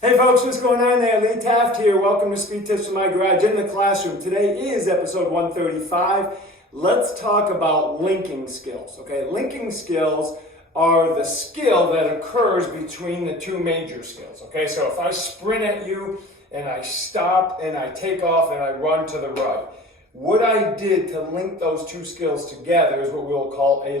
Hey folks, what's going on there? Lee Taft here. Welcome to Speed Tips from my garage in the classroom. Today is episode 135. Let's talk about linking skills. Okay, linking skills are the skill that occurs between the two major skills. Okay, so if I sprint at you and I stop and I take off and I run to the right, what I did to link those two skills together is what we'll call a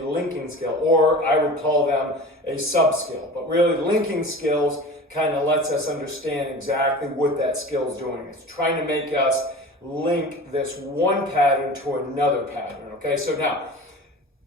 linking skill, or I would call them a sub-skill. But really, linking skills kind of lets us understand exactly what that skill is doing. It's trying to make us link this one pattern to another pattern. Okay, so now,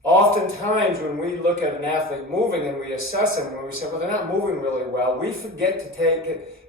oftentimes when we look at an athlete moving and we assess them, when we say, well, they're not moving really well, we forget to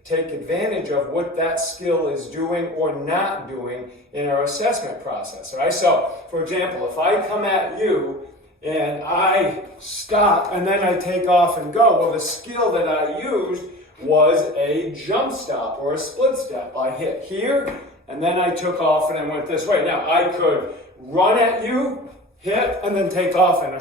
take advantage of what that skill is doing or not doing in our assessment process. All right, so for example, if I come at you and I stop and then I take off and go, well, the skill that I used was a jump stop or a split step. I hit here and then I took off and I went this way. Now I could run at you, hit, and then take off in a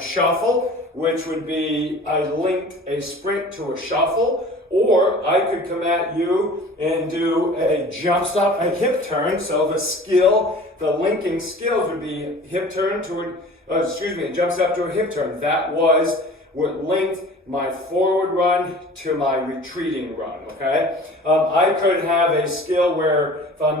shuffle, which would be I linked a sprint to a shuffle, or I could come at you and do a jump stop, a hip turn. So the skill, the linking skills would be hip turn to a jump stop to a hip turn. That was what linked my forward run to my retreating run, okay? I could have a skill where if I'm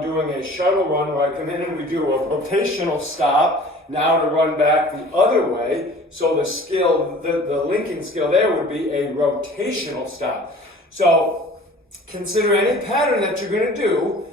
doing a shuttle run where I come in and we do a rotational stop, now to run back the other way, so the skill, the linking skill there would be a rotational stop. So consider any pattern that you're going to do,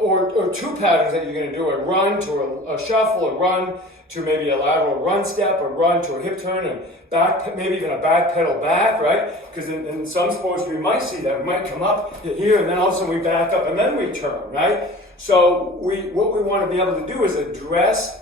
or two patterns that you're going to do, a run to a shuffle, a run to maybe a lateral run step, a run to a hip turn, and back, maybe even a back pedal back, right? Because in some sports we might see that. We might come up here and then all of a sudden we back up and then we turn, right? So what we want to be able to do is address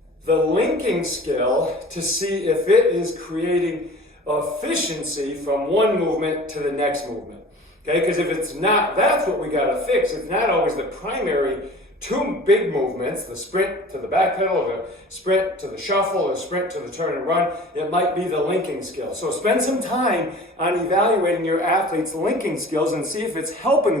the linking skill to see if it is creating efficiency from one movement to the next movement. Okay, because if it's not, that's what we got to fix. It's not always the primary two big movements, the sprint to the back pedal, or the sprint to the shuffle, or the sprint to the turn and run. It might be the linking skill. So spend some time on evaluating your athletes' linking skills and see if it's helping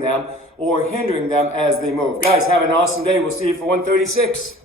them or hindering them as they move. Guys, have an awesome day. We'll see you for 136.